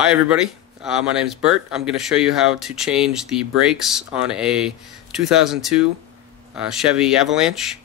Hi everybody, my name is Bert. I'm going to show you how to change the brakes on a 2002 Chevy Avalanche.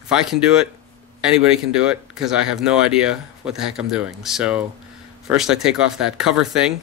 If I can do it, anybody can do it because I have no idea what the heck I'm doing. So first I take off that cover thing,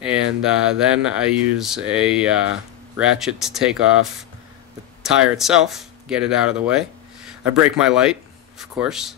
and then I use a ratchet to take off the tire itself, get it out of the way. I brake my light, of course,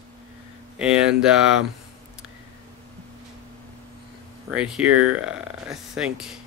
and right here, I think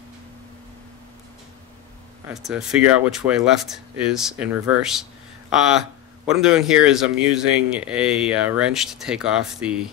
I have to figure out which way left is in reverse. What I'm doing here is I'm using a wrench to take off the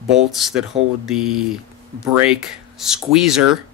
bolts that hold the brake squeezer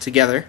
together.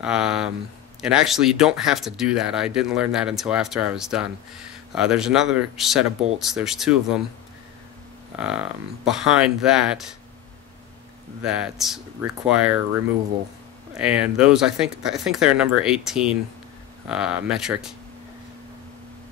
And actually, you don't have to do that. I didn't learn that until after I was done. There's another set of bolts. There's two of them behind that require removal, and those I think they're number 18 metric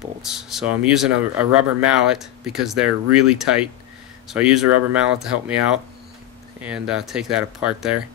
bolts. So I'm using a rubber mallet because they're really tight. So I use a rubber mallet to help me out and take that apart there.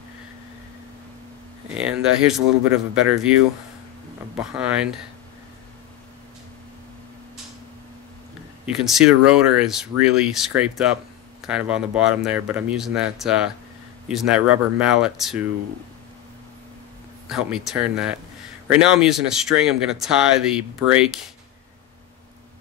And here's a little bit of a better view of behind. You can see the rotor is really scraped up, kind of on the bottom there, but I'm using that rubber mallet to help me turn that. Right now I'm using a string. I'm going to tie the brake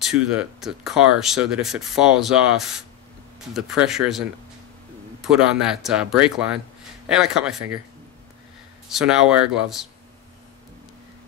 to the car so that if it falls off, the pressure isn't put on that brake line. And I cut my finger. So now I'll wear gloves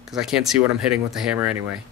because I can't see what I'm hitting with the hammer anyway.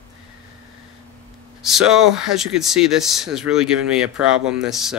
So as you can see, this has really given me a problem, this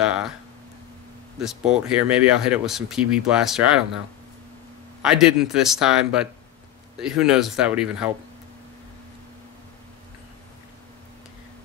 bolt here. Maybe I'll hit it with some PB Blaster. I don't know. I didn't this time, but who knows if that would even help.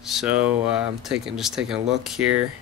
So I'm just taking a look here,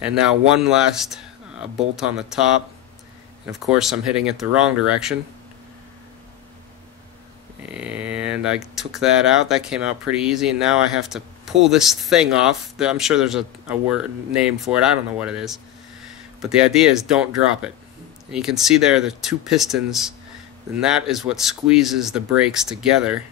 and now one last bolt on the top, and of course I'm hitting it the wrong direction. And I took that out. That came out pretty easy, and now I have to pull this thing off. I'm sure there's a word name for it. I don't know what it is. But the idea is don't drop it. And you can see there the two pistons, and that is what squeezes the brakes together.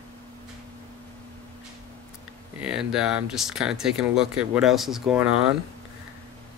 And I'm just kind of taking a look at what else is going on.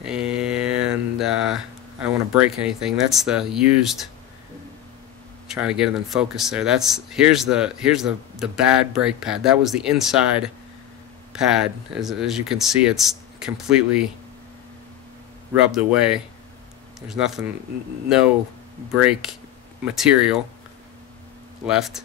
And I don't want to break anything. That's the used. Trying to get it in focus there. Here's the bad brake pad. That was the inside pad. As you can see, it's completely rubbed away. There's no brake material left,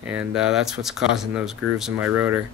and that's what's causing those grooves in my rotor.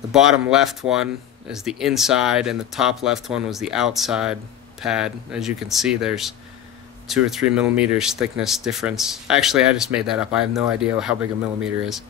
The bottom left one is the inside, and the top left one was the outside pad. As you can see, there's 2 or 3 millimeters thickness difference. Actually, I just made that up. I have no idea how big a millimeter is.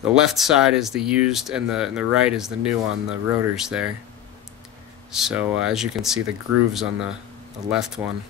The left side is the used, and the right is the new on the rotors there. So as you can see, the grooves on the left one,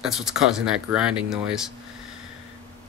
that's what's causing that grinding noise.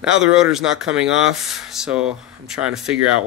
Now the rotor's not coming off, so I'm trying to figure out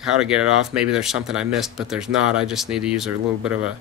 how to get it off. Maybe there's something I missed, but there's not. I just need to use a little bit of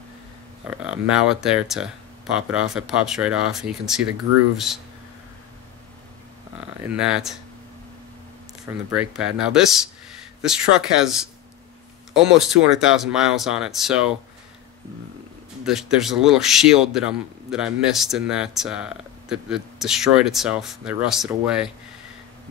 a mallet there to pop it off. It pops right off, and you can see the grooves in that from the brake pad. Now this truck has almost 200,000 miles on it, so there's a little shield that I missed in that destroyed itself, that rusted away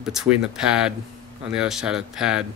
between the pad on the other side of the pad.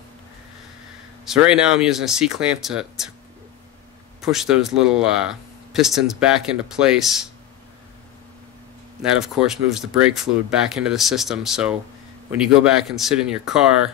So right now I'm using a C-clamp to push those little pistons back into place. And that of course moves the brake fluid back into the system, so when you go back and sit in your car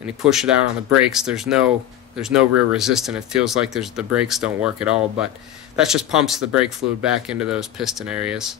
and you push it out on the brakes, there's no rear resistance. It feels like the brakes don't work at all, but that just pumps the brake fluid back into those piston areas.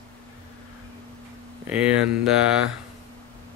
And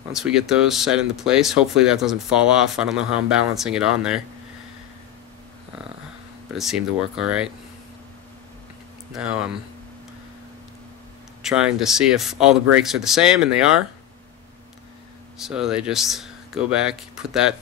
once we get those set into place, hopefully that doesn't fall off. I don't know how I'm balancing it on there, but it seemed to work alright. Now I'm trying to see if all the brakes are the same, and they are. So they just go back, put that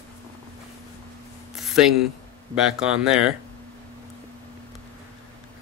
thing back on there,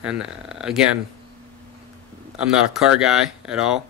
and again, I'm not a car guy at all,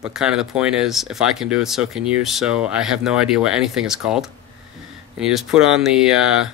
but kind of the point is, if I can do it, so can you. So I have no idea what anything is called. And you just put on the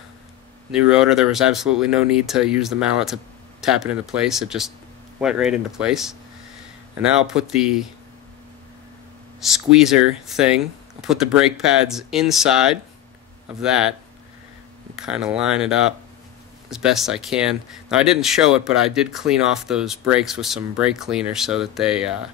new rotor. There was absolutely no need to use the mallet to tap it into place. It just went right into place. And now I'll put the squeezer thing, I'll put the brake pads inside of that and kind of line it up as best I can. Now I didn't show it, but I did clean off those brakes with some brake cleaner so that they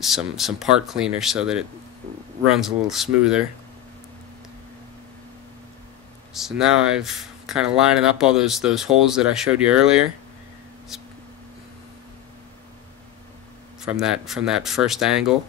some part cleaner so that it runs a little smoother. So now I've kind of lining up all those holes that I showed you earlier from that first angle.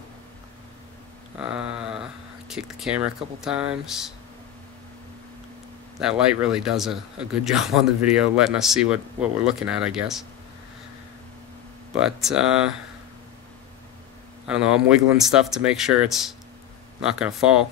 I kicked the camera a couple times. That light really does a good job on the video, letting us see what we're looking at, I guess. But I don't know, I'm wiggling stuff to make sure it's not going to fall.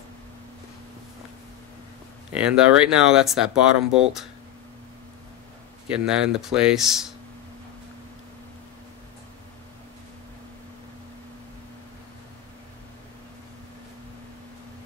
And right now that's that bottom bolt, getting that into place.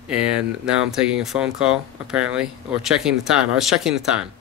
And now I'm taking a phone call, apparently, or checking the time. I was checking the time.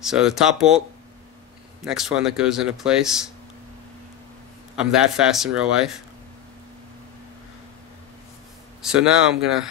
So the top bolt, next one that goes into place. I'm that fast in real life. So now I'm gonna,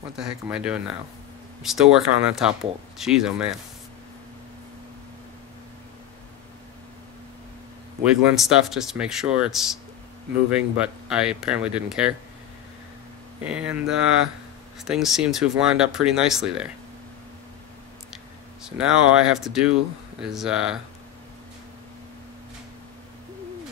what the heck am I doing now? I'm still working on that top bolt. Jeez, oh man. Wiggling stuff just to make sure it's moving, but I apparently didn't care. And things seem to have lined up pretty nicely there. So now all I have to do is line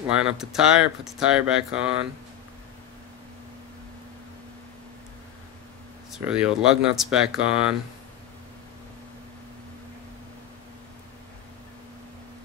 up the tire, put the tire back on, throw the old lug nuts back on,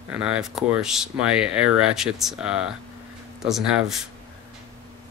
and I, of course, my air ratchet doesn't have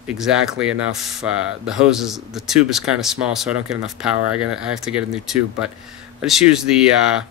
exactly enough. The tube is kind of small, so I don't get enough power. I have to get a new tube, but I just use the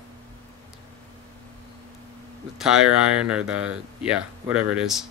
tire iron, or whatever it is,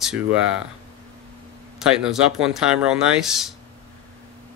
to tighten those up one time real nice.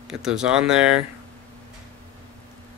Get those on there.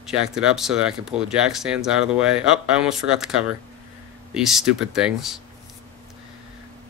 Jacked it up so that I can pull the jack stands out of the way. Oh, I almost forgot to cover these stupid things.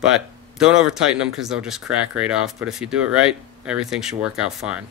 But don't over tighten them because they'll just crack right off. But if you do it right, everything should work out fine.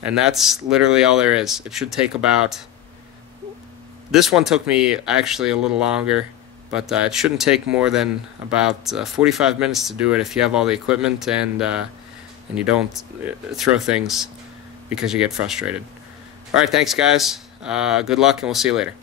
And that's literally all there is. It should take about, this one took me actually a little longer, but it shouldn't take more than about 45 minutes to do it if you have all the equipment and you don't throw things because you get frustrated. Alright, thanks guys. Good luck, and we'll see you later.